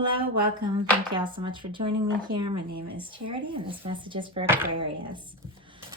Hello, welcome. Thank you all so much for joining me here. My name is Charity, and this message is for Aquarius.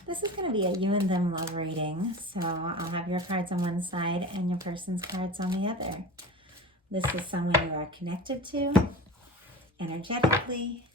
This is going to be a you and them love reading, so I'll have your cards on one side and your person's cards on the other. This is someone you are connected to, energetically,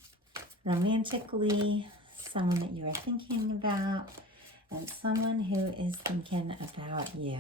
romantically, someone that you are thinking about, and someone who is thinking about you.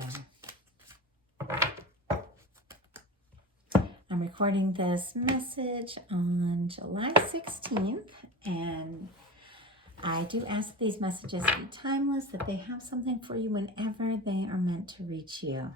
I'm recording this message on July 16th, and I do ask that these messages be timeless, that they have something for you whenever they are meant to reach you.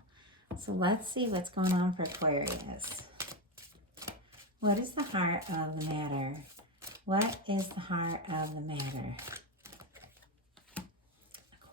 So let's see what's going on for Aquarius. What is the heart of the matter? What is the heart of the matter?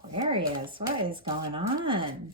Aquarius, what is going on?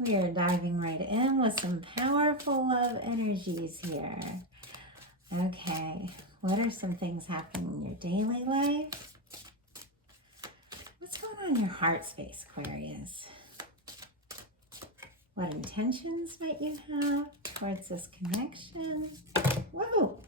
We are diving right in with some powerful love energies here. Okay, what are some things happening in your daily life? What's going on in your heart space, Aquarius? What intentions might you have towards this connection? Whoa!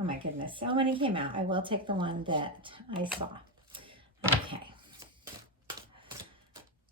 Oh my goodness, so many came out. I will take the one that I saw. Okay.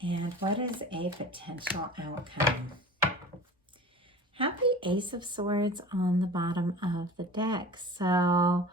And what is a potential outcome? Happy Ace of Swords on the bottom of the deck. So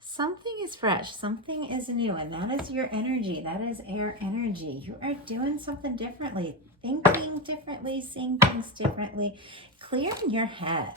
something is fresh, something is new, and that is your energy. That is air energy. You are doing something differently, thinking differently, seeing things differently, clearing your head.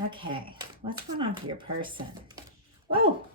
Okay, what's going on for your person? Whoa,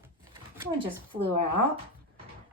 one just flew out.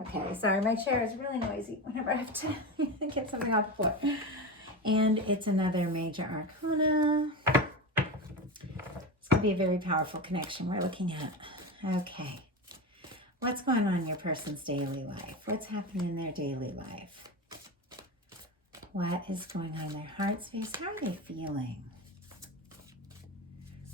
Okay, sorry, my chair is really noisy whenever I have to get something off the floor. And it's another major arcana. It's going to be a very powerful connection we're looking at. Okay, what's going on in your person's daily life? What's happening in their daily life? What is going on in their heart space? How are they feeling?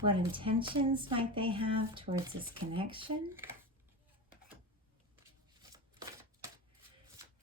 What intentions might they have towards this connection?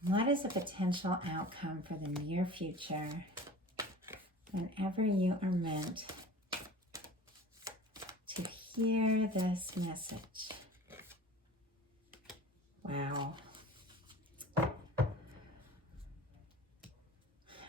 What is a potential outcome for the near future whenever you are meant to hear this message? Wow.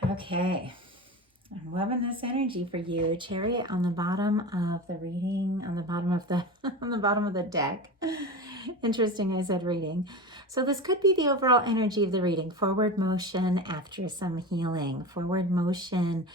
Okay. I'm loving this energy for you. Chariot on the bottom of the reading, on the bottom of the on the bottom of the deck. Interesting, I said reading. So this could be the overall energy of the reading. Forward motion after some healing. Forward motion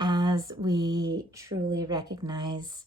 as we truly recognize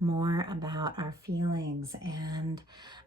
more about our feelings. And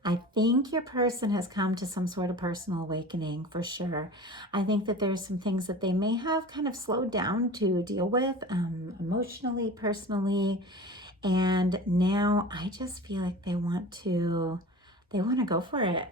I think your person has come to some sort of personal awakening for sure. I think that there's some things that they may have kind of slowed down to deal with emotionally, personally. And now I just feel like they want to go for it.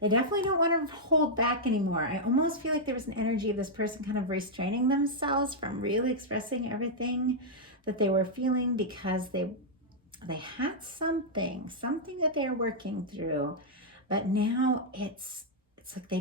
They definitely don't want to hold back anymore. I almost feel like there was an energy of this person kind of restraining themselves from really expressing everything that they were feeling because they had something that they're working through. But now it's like they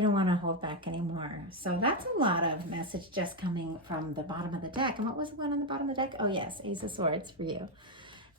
don't want to hold back anymore. So that's a lot of message just coming from the bottom of the deck. And what was the one on the bottom of the deck? Oh yes, Ace of Swords for you.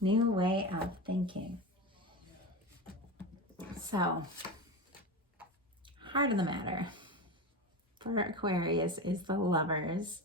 New way of thinking. So, heart of the matter for Aquarius is the Lovers.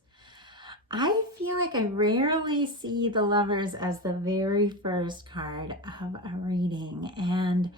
I feel like I rarely see the Lovers as the very first card of a reading. And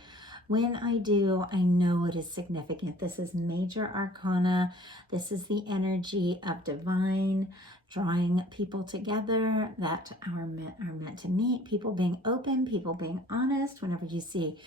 when I do, I know it is significant. This is major arcana. This is the energy of divine, drawing people together that are meant to meet, people being open, people being honest. Whenever you see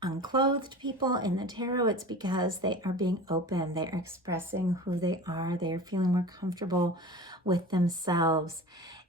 unclothed people in the tarot, it's because they are being open, they are expressing who they are, they are feeling more comfortable with themselves.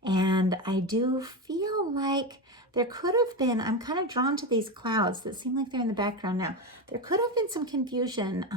And I do feel like there could have been, I'm kind of drawn to these clouds that seem like they're in the background now. There could have been some confusion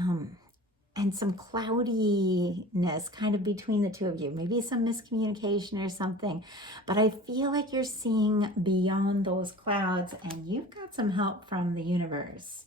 and some cloudiness kind of between the two of you, maybe some miscommunication or something. But I feel like you're seeing beyond those clouds and you've got some help from the universe.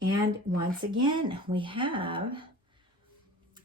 And once again, we have,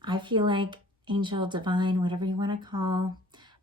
I feel like angel, divine, whatever you want to call,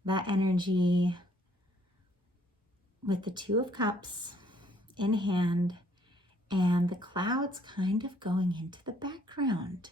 that energy with the Two of Cups in hand and the clouds kind of going into the background.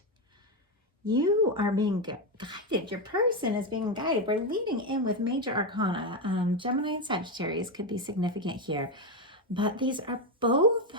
You are being guided. Your person is being guided. We're leading in with major arcana. Gemini and Sagittarius could be significant here, but these are both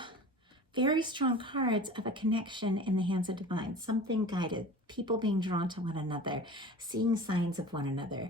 very strong cards of a connection in the hands of divine, something guided, people being drawn to one another, seeing signs of one another,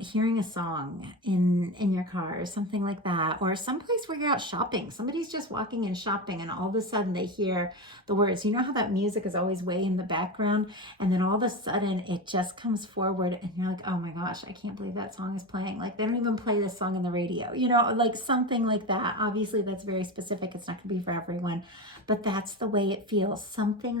hearing a song in your car or something like that, or someplace where you're out shopping. Somebody's just walking and shopping and all of a sudden they hear the words. You know how that music is always way in the background and then all of a sudden it just comes forward and you're like, oh my gosh, I can't believe that song is playing. Like they don't even play this song on the radio, you know, like something like that. Obviously that's very specific. It's not gonna be for everyone, but that's the way it feels. Something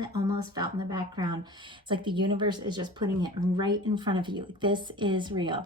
that almost felt in the background. It's like the universe is just putting it right in front of you. This is real.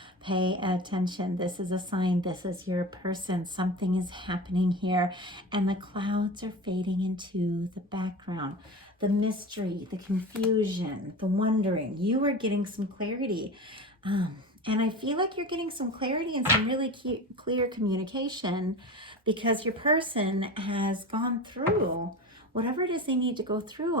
Pay attention. This is a sign. This is your person. Something is happening here. And the clouds are fading into the background. The mystery, the confusion, the wondering. You are getting some clarity. And I feel like you're getting some clarity and some really clear communication because your person has gone through whatever it is they need to go through,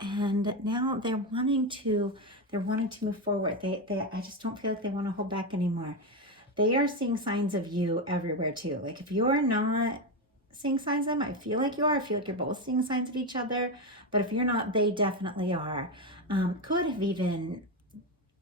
and now they're wanting to move forward. I just don't feel like they want to hold back anymore. They are seeing signs of you everywhere too. Like if you're not seeing signs of them, I feel like you are. I feel like you're both seeing signs of each other, but if you're not, they definitely are. Could have even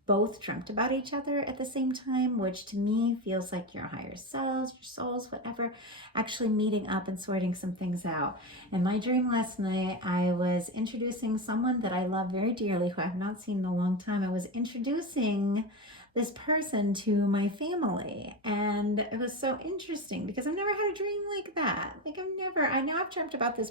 both dreamt about each other at the same time, which to me feels like your higher selves, your souls, whatever, actually meeting up and sorting some things out. In my dream last night, I was introducing someone that I love very dearly, who I have not seen in a long time. I was introducing this person to my family, and it was so interesting because I've never had a dream like that. Like I know I've dreamt about this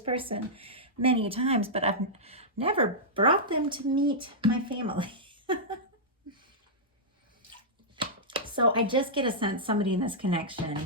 person many times, but I've never brought them to meet my family. So I just get a sense somebody in this connection,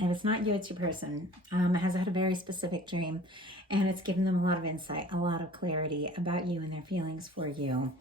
if it's not you, it's your person, has had a very specific dream, and it's given them a lot of insight, a lot of clarity about you and their feelings for you.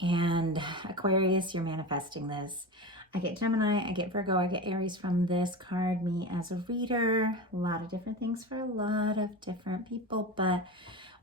And Aquarius, you're manifesting this. I get Gemini, I get Virgo, I get Aries from this card, me as a reader. A lot of different things for a lot of different people, but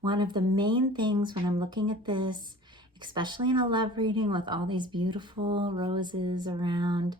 one of the main things when I'm looking at this, especially in a love reading with all these beautiful roses around,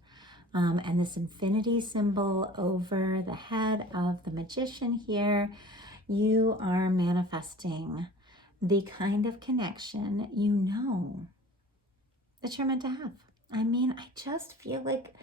and this infinity symbol over the head of the magician here, you are manifesting the kind of connection you know that you're meant to have. I mean, I just feel like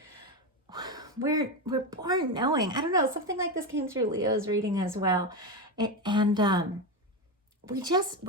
we're born knowing. I don't know, something like this came through Leo's reading as well. We're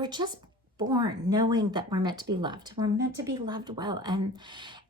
just born knowing that we're meant to be loved. We're meant to be loved well. And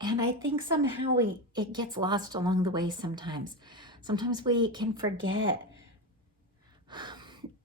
I think somehow it gets lost along the way sometimes. Sometimes we can forget,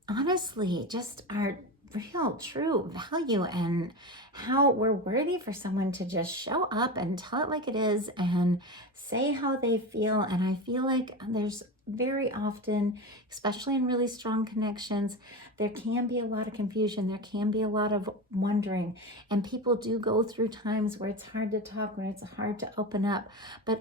honestly, just our real, true value and how we're worthy for someone to just show up and tell it like it is and say how they feel. And I feel like there's very often, especially in really strong connections, there can be a lot of confusion. There can be a lot of wondering. And people do go through times where it's hard to talk, where it's hard to open up. But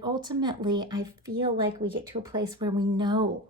ultimately, I feel like we get to a place where we know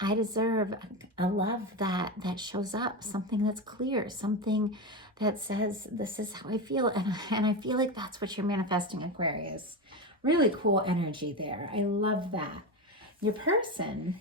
I deserve a love that shows up, something that's clear, something that says, this is how I feel. And I feel like that's what you're manifesting, Aquarius. Really cool energy there. I love that. Your person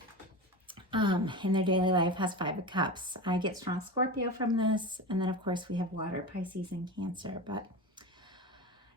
in their daily life has 5 of Cups. I get strong Scorpio from this. And then, of course, we have water, Pisces, and Cancer. But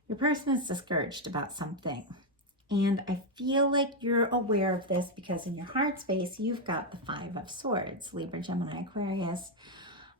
your person is discouraged about something. And I feel like you're aware of this because in your heart space, you've got the 5 of Swords, Libra, Gemini, Aquarius.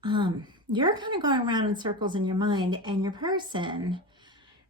You're kind of going around in circles in your mind, and your person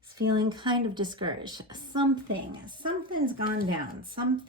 is feeling kind of discouraged. Something's gone down,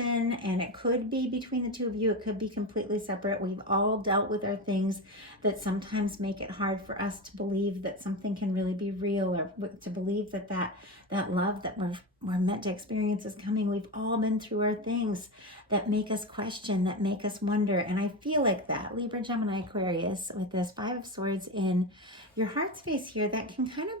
and it could be between the two of you. It could be completely separate. We've all dealt with our things that sometimes make it hard for us to believe that something can really be real, or to believe that that love that we're meant to experience is coming. We've all been through our things that make us question, that make us wonder. And I feel like that, Libra, Gemini, Aquarius, with this Five of Swords in your heart space here, that can kind of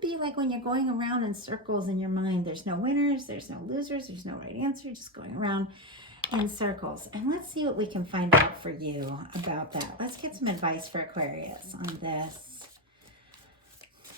be like when you're going around in circles in your mind. There's no winners, there's no losers, there's no right answer, just going around in circles. And let's see what we can find out for you about that. Let's get some advice for Aquarius on this.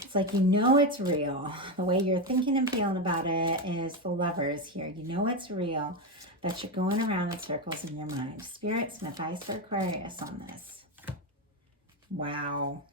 It's like, you know it's real. The way you're thinking and feeling about it is the Lovers here. You know it's real, but you're going around in circles in your mind. Spirit, some advice for Aquarius on this. Wow.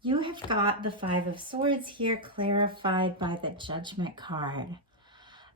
You have got the Five of Swords here clarified by the Judgment card.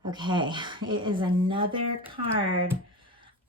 Okay, it is another card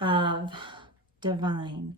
of divine.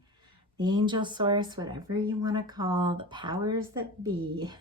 The angel source, whatever you want to call the powers that be,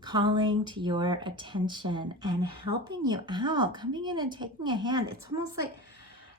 calling to your attention and helping you out, coming in and taking a hand. It's almost like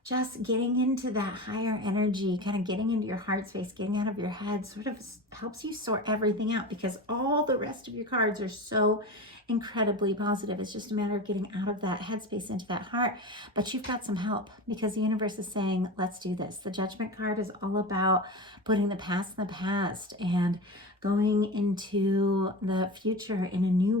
just getting into that higher energy, kind of getting into your heart space, getting out of your head, sort of helps you sort everything out, because all the rest of your cards are so incredibly positive. It's just a matter of getting out of that headspace into that heart. But you've got some help, because the universe is saying, let's do this. The Judgment card is all about putting the past in the past and going into the future in a new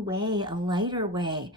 way, a lighter way,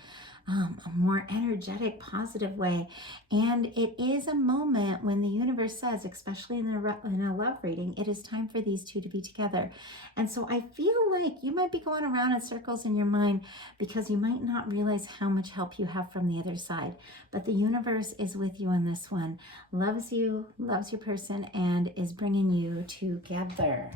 a more energetic, positive way. And it is a moment when the universe says, especially in a love reading, it is time for these two to be together. And so I feel like you might be going around in circles in your mind because you might not realize how much help you have from the other side. But the universe is with you on this one, loves you, loves your person, and is bringing you together.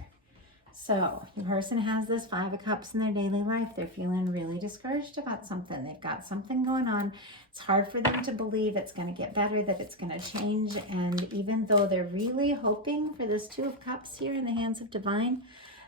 So your person has this Five of Cups in their daily life. They're feeling really discouraged about something. They've got something going on. It's hard for them to believe it's going to get better, that it's going to change. And even though they're really hoping for this Two of Cups here in the hands of divine,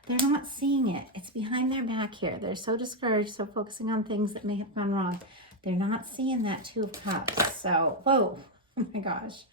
they're not seeing it. It's behind their back here. They're so discouraged, so focusing on things that may have gone wrong. They're not seeing that Two of Cups. So, whoa, oh my gosh.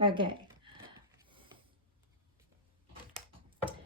Okay.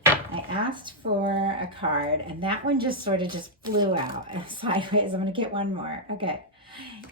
I asked for a card, and that one just sort of just flew out sideways. I'm going to get one more. Okay.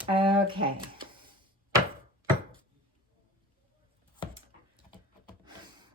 Okay.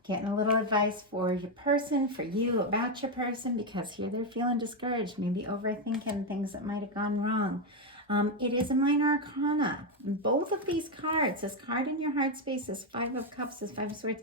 Getting a little advice for your person, for you, about your person, because here they're feeling discouraged, maybe overthinking things that might have gone wrong. It is a minor arcana. Both of these cards, this card in your heart space, this Five of Cups, this Five of Swords,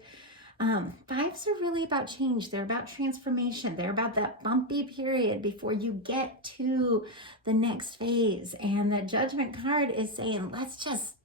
fives are really about change. They're about transformation. They're about that bumpy period before you get to the next phase. And the Judgment card is saying, let's just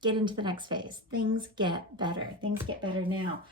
get into the next phase. Things get better. Things get better now.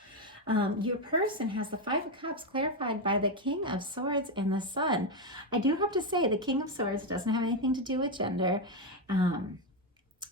Your person has the Five of Cups clarified by the King of Swords and the Sun. I do have to say the King of Swords doesn't have anything to do with gender.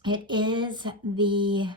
It is a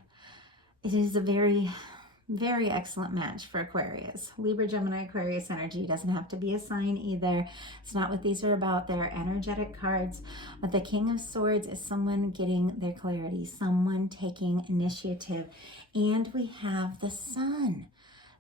very excellent match for Aquarius. Libra, Gemini, Aquarius energy doesn't have to be a sign either. It's not what these are about. They're energetic cards. But the King of Swords is someone getting their clarity, someone taking initiative. And we have the Sun.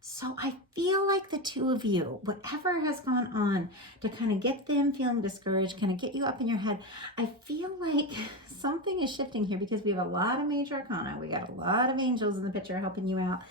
So I feel like the two of you, whatever has gone on to kind of get them feeling discouraged, kind of get you up in your head, I feel like something is shifting here, because we have a lot of major arcana. We got a lot of angels in the picture helping you out.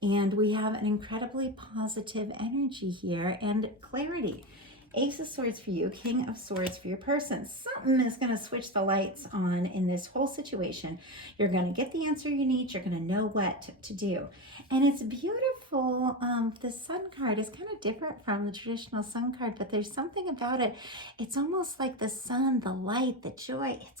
And we have an incredibly positive energy here and clarity. Ace of Swords for you, King of Swords for your person. Something is going to switch the lights on in this whole situation. You're going to get the answer you need. You're going to know what to do. And it's beautiful. The Sun card is kind of different from the traditional Sun card, but there's something about it. It's almost like the sun, the light, the joy. It's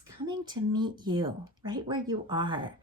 coming to meet you right where you are.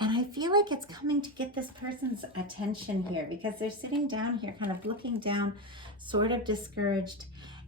And I feel like it's coming to get this person's attention here, because they're sitting down here kind of looking down, sort of discouraged.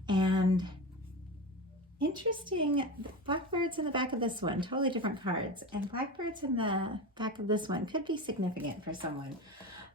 And interesting, blackbirds in the back of this one, totally different cards. And blackbirds in the back of this one could be significant for someone.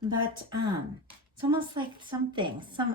But it's almost like some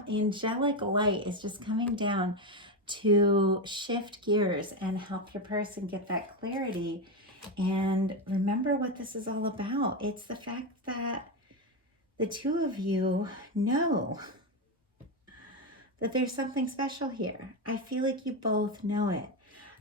angelic light is just coming down to shift gears and help your person get that clarity. And remember what this is all about. It's the fact that the two of you know that there's something special here. I feel like you both know it.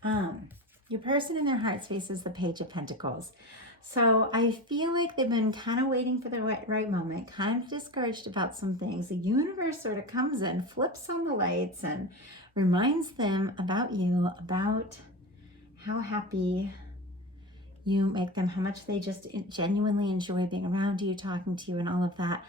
Your person in their heart space is the Page of Pentacles. So I feel like they've been kind of waiting for the right moment, kind of discouraged about some things. The universe sort of comes in, flips on the lights, and reminds them about you, about how happy you make them, how much they just genuinely enjoy being around you, talking to you, and all of that.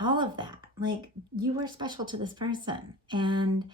All of that. Like, you are special to this person, and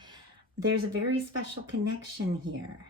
there's a very special connection here.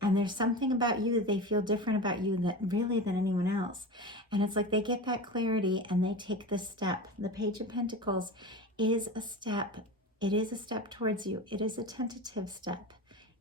And there's something about you that they feel different about you than anyone else. And it's like they get that clarity and they take this step. The Page of Pentacles is a step. It is a step towards you. It is a tentative step.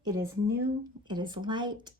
It is new. It is light.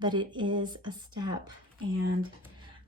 But it is a step. And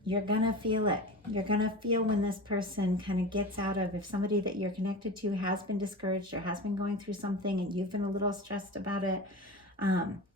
you're going to feel it. You're going to feel when this person kind of gets out of, if somebody that you're connected to has been discouraged or has been going through something and you've been a little stressed about it,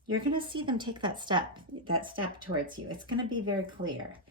you're going to see them take that step towards you. It's going to be very clear.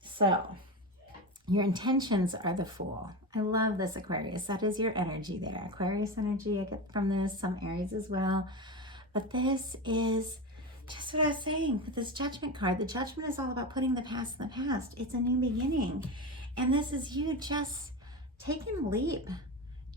So your intentions are the Fool. I love this, Aquarius. That is your energy there. Aquarius energy, I get from this, some Aries as well. But this is just what I was saying with this Judgment card. The Judgment is all about putting the past in the past. It's a new beginning. And this is you just taking a leap.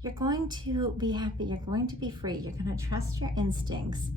You're going to be happy. You're going to be free. You're going to trust your instincts.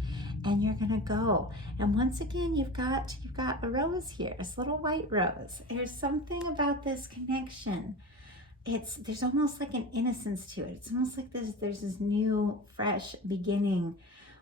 And you're going to go. And once again, you've got a rose here, this little white rose. There's something about this connection. There's almost like an innocence to it. It's almost like there's this new, fresh beginning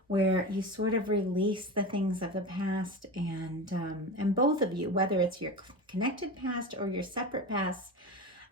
where you sort of release the things of the past, and both of you, whether it's your connected past or your separate past,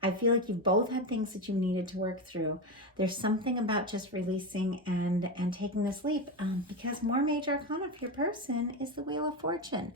I feel like you've both had things that you needed to work through. There's something about just releasing and taking this leap, because more major arcana for your person is the Wheel of Fortune.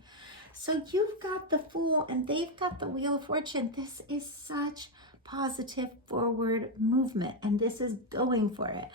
So you've got the Fool and they've got the Wheel of Fortune. This is such positive forward movement, and this is going for it.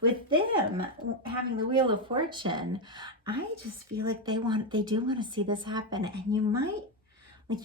With them having the Wheel of Fortune, I just feel like they do want to see this happen, and you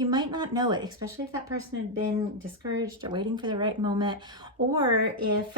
might not know it, especially if that person had been discouraged or waiting for the right moment, or if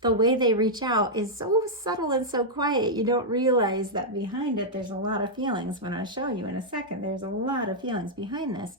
the way they reach out is so subtle and so quiet, you don't realize that behind it there's a lot of feelings. When I show you in a second, there's a lot of feelings behind this.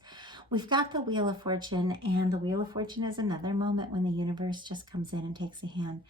We've got the Wheel of Fortune, and the Wheel of Fortune is another moment when the universe just comes in and takes a hand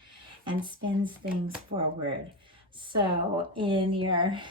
and spins things forward. So in your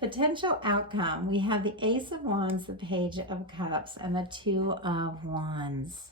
potential outcome, we have the Ace of Wands, the Page of Cups, and the Two of Wands.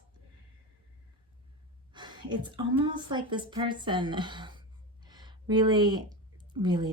It's almost like this person really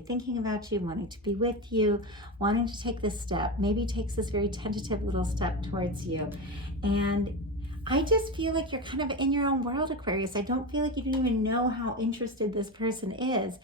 thinking about you, wanting to be with you, wanting to take this step, maybe takes this very tentative little step towards you. And I just feel like you're kind of in your own world, Aquarius. I don't feel like you didn't even know how interested this person is.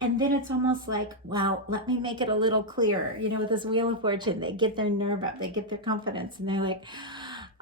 And then it's almost like, well, let me make it a little clearer. You know, with this Wheel of Fortune, they get their nerve up, they get their confidence, and they're like,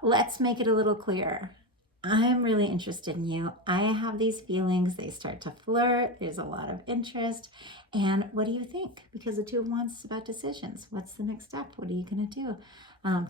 let's make it a little clearer. I'm really interested in you. I have these feelings. They start to flirt. There's a lot of interest. And what do you think? Because the Two of Wands is about decisions. What's the next step? What are you going to do?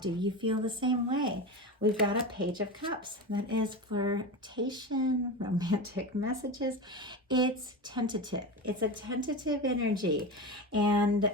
Do you feel the same way? We've got a Page of Cups. That is flirtation, romantic messages. It's tentative. It's a tentative energy. And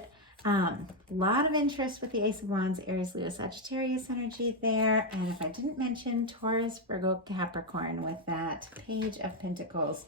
a lot of interest with the Ace of Wands, Aries, Leo, Sagittarius energy there. And if I didn't mention Taurus, Virgo, Capricorn with that Page of Pentacles.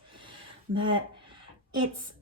But it's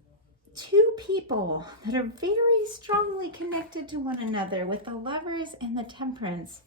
two people that are very strongly connected to one another, with the Lovers and the Temperance,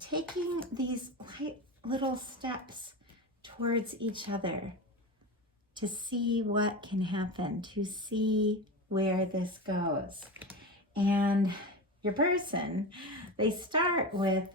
taking these light little steps towards each other to see what can happen, to see where this goes. And your person, they start with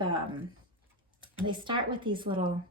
these little,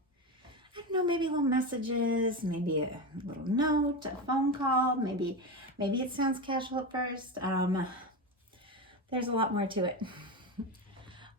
I don't know, maybe little messages, maybe a little note, a phone call, maybe it sounds casual at first. There's a lot more to it.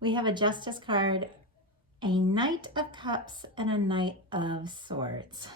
We have a Justice card, a Knight of Cups, and a Knight of Swords.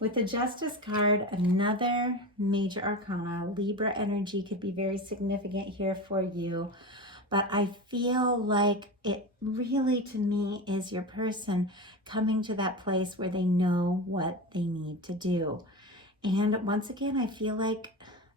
With the Justice card, another major arcana. Libra energy could be very significant here for you. But I feel like it really, to me, is your person coming to that place where they know what they need to do. And once again, I feel like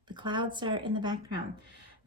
the clouds are in the background.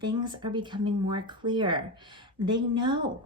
Things are becoming more clear. They know,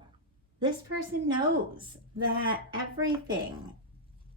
this person knows that everything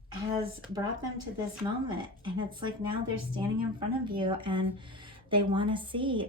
has brought them to this moment. And it's like now they're standing in front of you and they want to see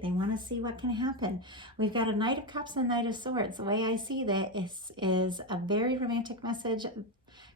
what can happen. We've got a Knight of Cups and Knight of Swords. The way I see that is a very romantic message,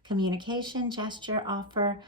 communication, gesture, offer,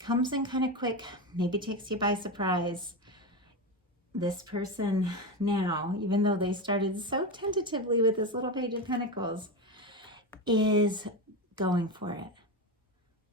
comes in kind of quick, maybe takes you by surprise. This person now, even though they started so tentatively with this little Page of Pentacles, is going for it.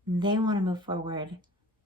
They want to move forward.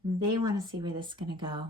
They want to see where this is going to go.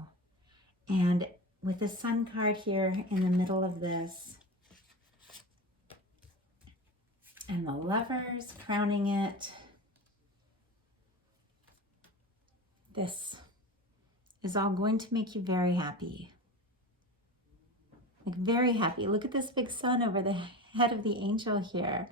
And with the Sun card here in the middle of this, and the Lovers crowning it, this is all going to make you very happy. Like very happy. Look at this big sun over the head of the angel here.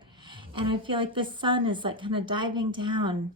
And I feel like the sun is like kind of diving down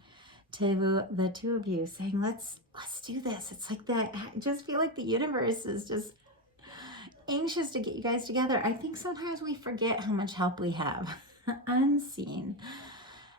to the two of you saying, let's do this. It's like that. I just feel like the universe is just anxious to get you guys together. I think sometimes we forget how much help we have. Unseen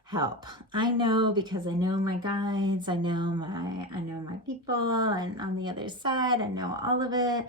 help. I know, because I know my guides, I know my people, and on the other side, I know all of it.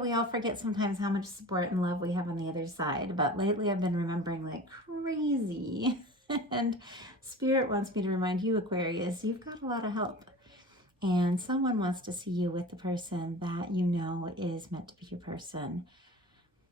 We all forget sometimes how much support and love we have on the other side, but lately I've been remembering like crazy. And Spirit wants me to remind you, Aquarius, you've got a lot of help. And someone wants to see you with the person that you know is meant to be your person.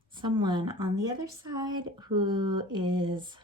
Someone on the other side who is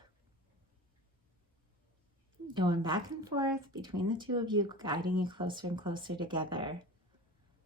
going back and forth between the two of you, guiding you closer and closer together.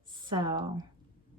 So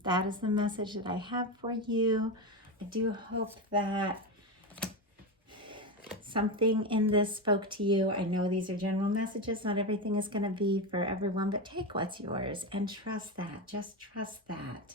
that is the message that I have for you. I do hope that something in this spoke to you. I know these are general messages. Not everything is going to be for everyone, but take what's yours and trust that. Just trust that.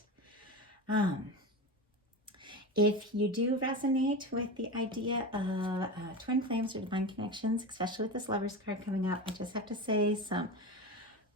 If you do resonate with the idea of twin flames or divine connections, especially with this Lovers card coming up, I just have to say some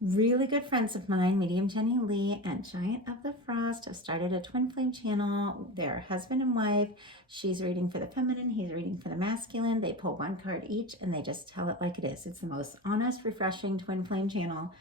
really good friends of mine, Medium Jenny Lee and GiantoftheFrost, have started a twin flame channel. They're husband and wife. She's reading for the feminine. He's reading for the masculine. They pull one card each and they just tell it like it is. It's the most honest, refreshing twin flame channel.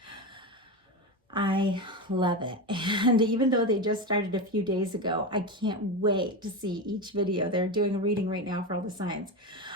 I love it. And even though they just started a few days ago, I can't wait to see each video. They're doing a reading right now for all the signs.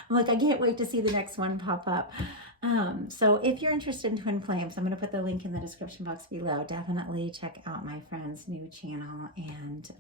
I'm like, I can't wait to see the next one pop up. So if you're interested in twin flames, I'm going to put the link in the description box below. Definitely check out my friend's new channel. And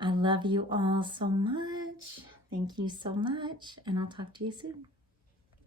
I love you all so much. Thank you so much. And I'll talk to you soon.